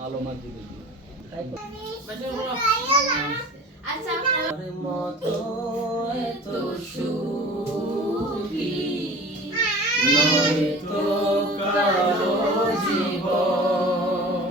আলো মাঝে দিবি আচ্ছা আপনার মতো এত সুখী নয় তো কারো জীবন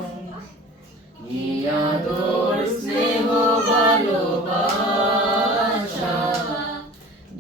কি আদর স্নেহ ভালোবাসা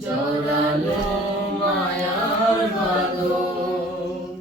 জড়ালো মায়ার বাঁধন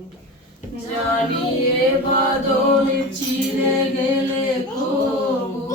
জানিয়ে বাঁধন ছিঁড়ে গেলে কবু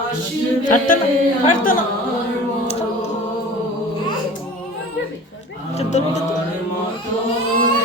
আসবে আমার মতো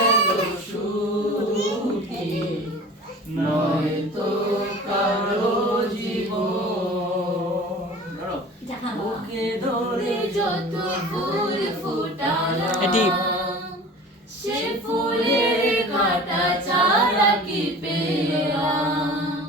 এত সুখী নয় তো কারো জীবন বুকে ধরে যত ফুল ফোটালাম সে ফুলের কাটা চারা কি পেলাম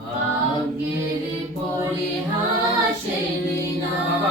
ভাগ্যের পরিহাসের নাম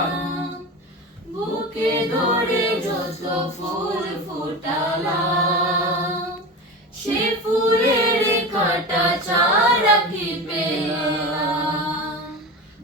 বুকে ধরে যত ফুল ফোটালাম সে ফুলের কাটা চারা কি পেলাম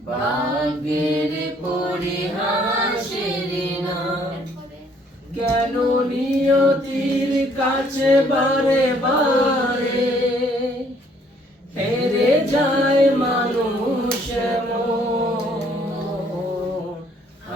ভাগ্যের পরিহাসের নাম কেন নিয়তির কাছে বারে বারে হেরে যায় মানুষ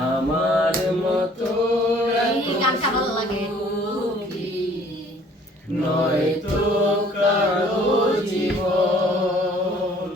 আমার মতো নয় তো কারো জীবন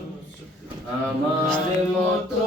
আমার মতো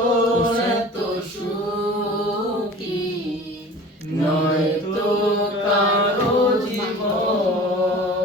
এত সুখী নয় তো কারো জীবন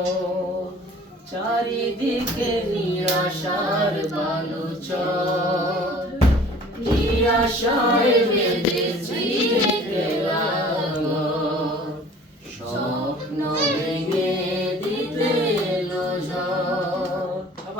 চারিদিকে নিরাশার বালুচর নিরাশায় বেঁধেছি স্বপ্ন ভেঙে দিতে এলো ঝড়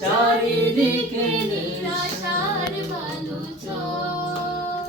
চারিদিকে নিরাশার বালুচর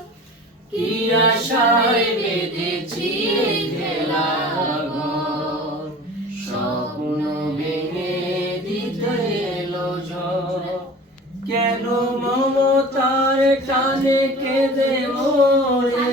কি আশায় বেঁধেছি ঘেরা ঘর স্বপ্ন ভেঙে দিতে এলো ঝড় কেন মমতার টানে কেঁদে মরে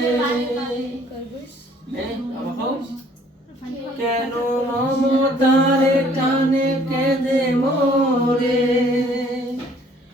কেন মমতার টানে কেঁদে মরে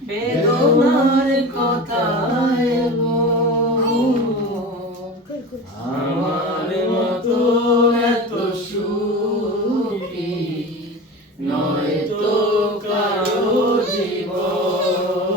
বেদনার কথায় আমার মতো এত সুখী নয় তো কারো জীবন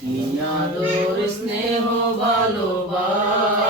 কি আদর স্নেহ ভালোবাসা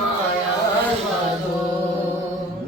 মায়ার বাঁধন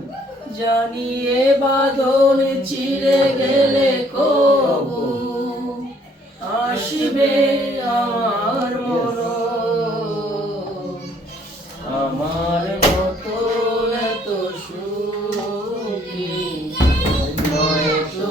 জানিয়ে বাঁধন ছিঁড়ে গেলে কবু আসবে আমার মরণ আমার মতো এত সুখী নয় তো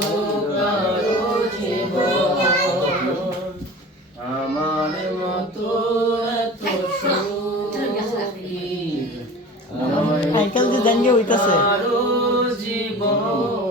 কারো জীবন আমার মতো এত সুখী নয় তো কারো জীবন।